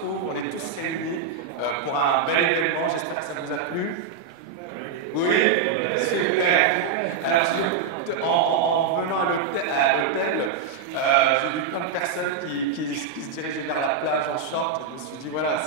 retrouve, on est tous réunis pour un bel événement. J'espère que ça vous a plu. Oui, super. Alors, en venant à l'hôtel, j'ai vu plein de personnes qui se dirigeaient vers la plage en short. Je me suis dit, voilà,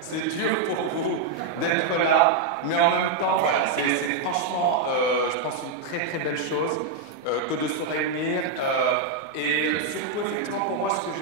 c'est dur pour vous d'être là, mais en même temps, voilà, c'est franchement, je pense, une très très belle chose que de se réunir. Et surtout, effectivement, pour moi, ce que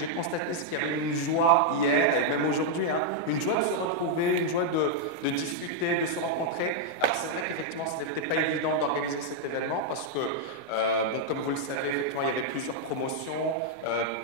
j'ai constaté, c'est qu'il y avait une joie hier, et même aujourd'hui, hein, une joie de se retrouver, une joie de discuter, de se rencontrer. Alors, c'est vrai qu'effectivement, ce n'était pas évident d'organiser cet événement parce que, bon, comme vous le savez, effectivement, il y avait plusieurs promotions,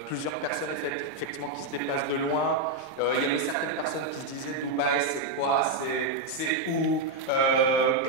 plusieurs personnes, effectivement, qui se déplacent de loin. Il y avait certaines personnes qui se disaient Dubaï, c'est quoi, c'est où,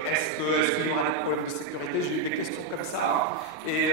est-ce qu'il y aura des problèmes de sécurité? J'ai eu des questions comme ça. Hein. Et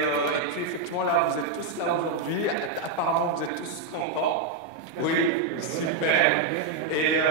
puis, effectivement, là, vous êtes tous là aujourd'hui. Apparemment, vous êtes tous contents. Oui, super. Et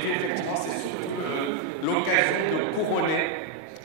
puis, effectivement, c'est surtout l'occasion de couronner,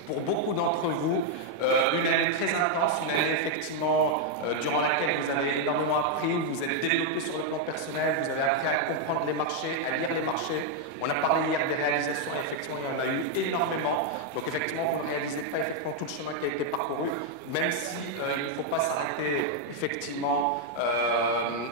pour beaucoup d'entre vous, une année très intense, une année effectivement durant laquelle vous avez énormément appris, vous êtes développé sur le plan personnel, vous avez appris à comprendre les marchés, à lire les marchés. On a parlé hier des réalisations et effectivement il y en a eu énormément. Donc effectivement vous ne réalisez pas effectivement tout le chemin qui a été parcouru, même si il ne faut pas s'arrêter effectivement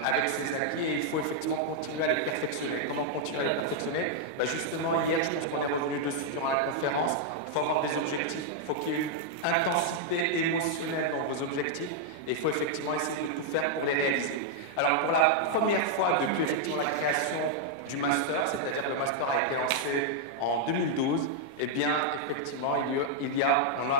avec ces acquis et il faut effectivement continuer à les perfectionner. Comment continuer à les perfectionner? Justement hier je pense qu'on est revenu dessus durant la conférence. Il faut avoir des objectifs, il faut qu'il y ait une intensité émotionnelle dans vos objectifs et il faut effectivement essayer de tout faire pour les réaliser. Alors pour la première fois depuis effectivement la création du master, c'est-à-dire que le master a été lancé en 2012, eh bien effectivement on a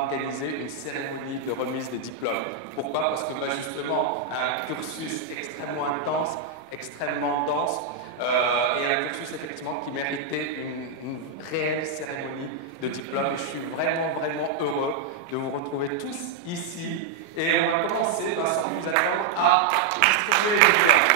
organisé une cérémonie de remise des diplômes. Pourquoi? Parce que justement un cursus extrêmement intense, extrêmement dense, et un cursus effectivement qui méritait une réelle cérémonie de diplôme. Et je suis vraiment, vraiment heureux de vous retrouver tous ici. Et on va commencer sans vous attendre à distribuer les diplômes.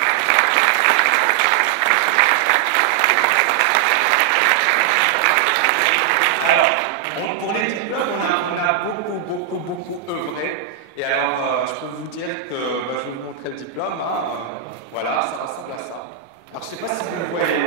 Alors, pour les diplômes, on a beaucoup œuvré. Et alors, je peux vous dire que je vais vous montrer le diplôme. Hein, voilà, ça ressemble à ça. Alors, je ne sais pas si vous le voyez.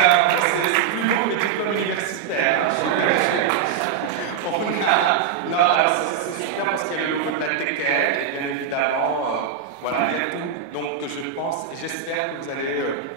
C'est plus long que les diplômes universitaires. Non, alors c'est super parce qu'il y a le logo de la TKL et bien évidemment, voilà, il y a tout. Donc je pense et j'espère que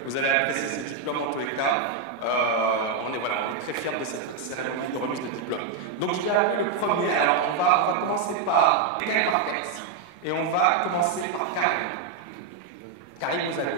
vous allez apprécier ces diplômes en tous les cas. On est très fiers de cette cérémonie de remise de diplôme. Donc je vais appeler le premier. Alors on va commencer par Karim Marquez. Et on va commencer par Karim. Karim, vous allez.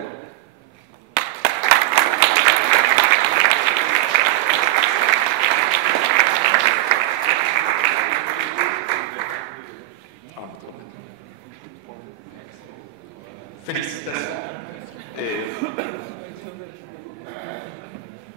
Félicitations. Et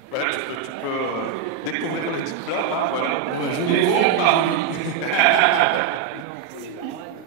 voilà, tu peux découvrir le diplôme. Hein, voilà.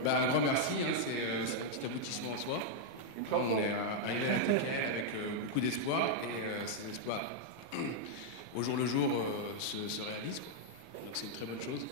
Un grand merci, hein, c'est un petit aboutissement en soi. On est arrivé à la TKL avec beaucoup d'espoir et ces espoirs, au jour le jour, se réalisent. Donc c'est une très bonne chose.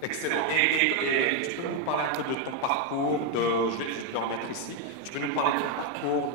Excellent. Et tu peux nous parler un peu de ton parcours, je vais te remettre ici. Tu peux nous parler de ton parcours,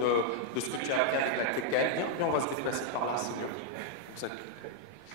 de ce que tu as appris avec la TKL. Viens, on va se déplacer par là, c'est mieux.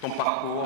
Ton parcours.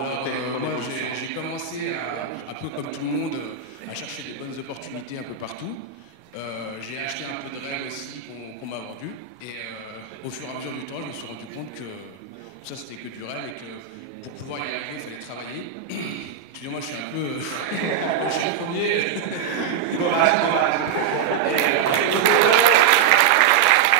Moi, j'ai commencé, un peu comme tout le monde, à chercher des bonnes opportunités un peu partout. J'ai acheté un peu de rêve aussi qu'on m'a vendu. Et au fur et à mesure du temps, je me suis rendu compte que ça, c'était que du rêve et que pour pouvoir y arriver, il fallait travailler. Excusez-moi, je suis un peu... je suis le premier. Courage.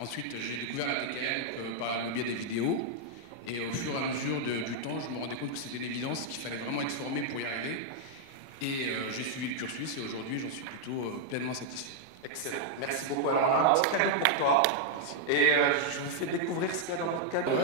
Ensuite, j'ai découvert la TKL par le biais des vidéos. Et au fur et à mesure du temps, je me rendais compte que c'était une évidence, qu'il fallait vraiment être formé pour y arriver. Et j'ai suivi le cursus et aujourd'hui, j'en suis plutôt pleinement satisfait. Excellent. Merci beaucoup. Alors, on a un petit cadeau pour toi. Et je vous fais découvrir ce qu'il y a dans votre cadeau. On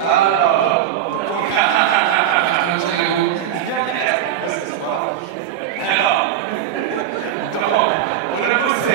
a posé.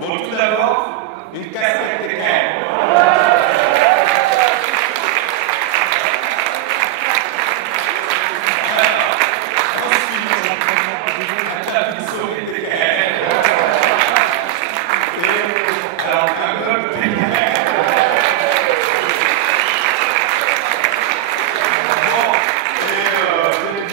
Bon, tout d'abord, une casquette TKL.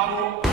Bravo.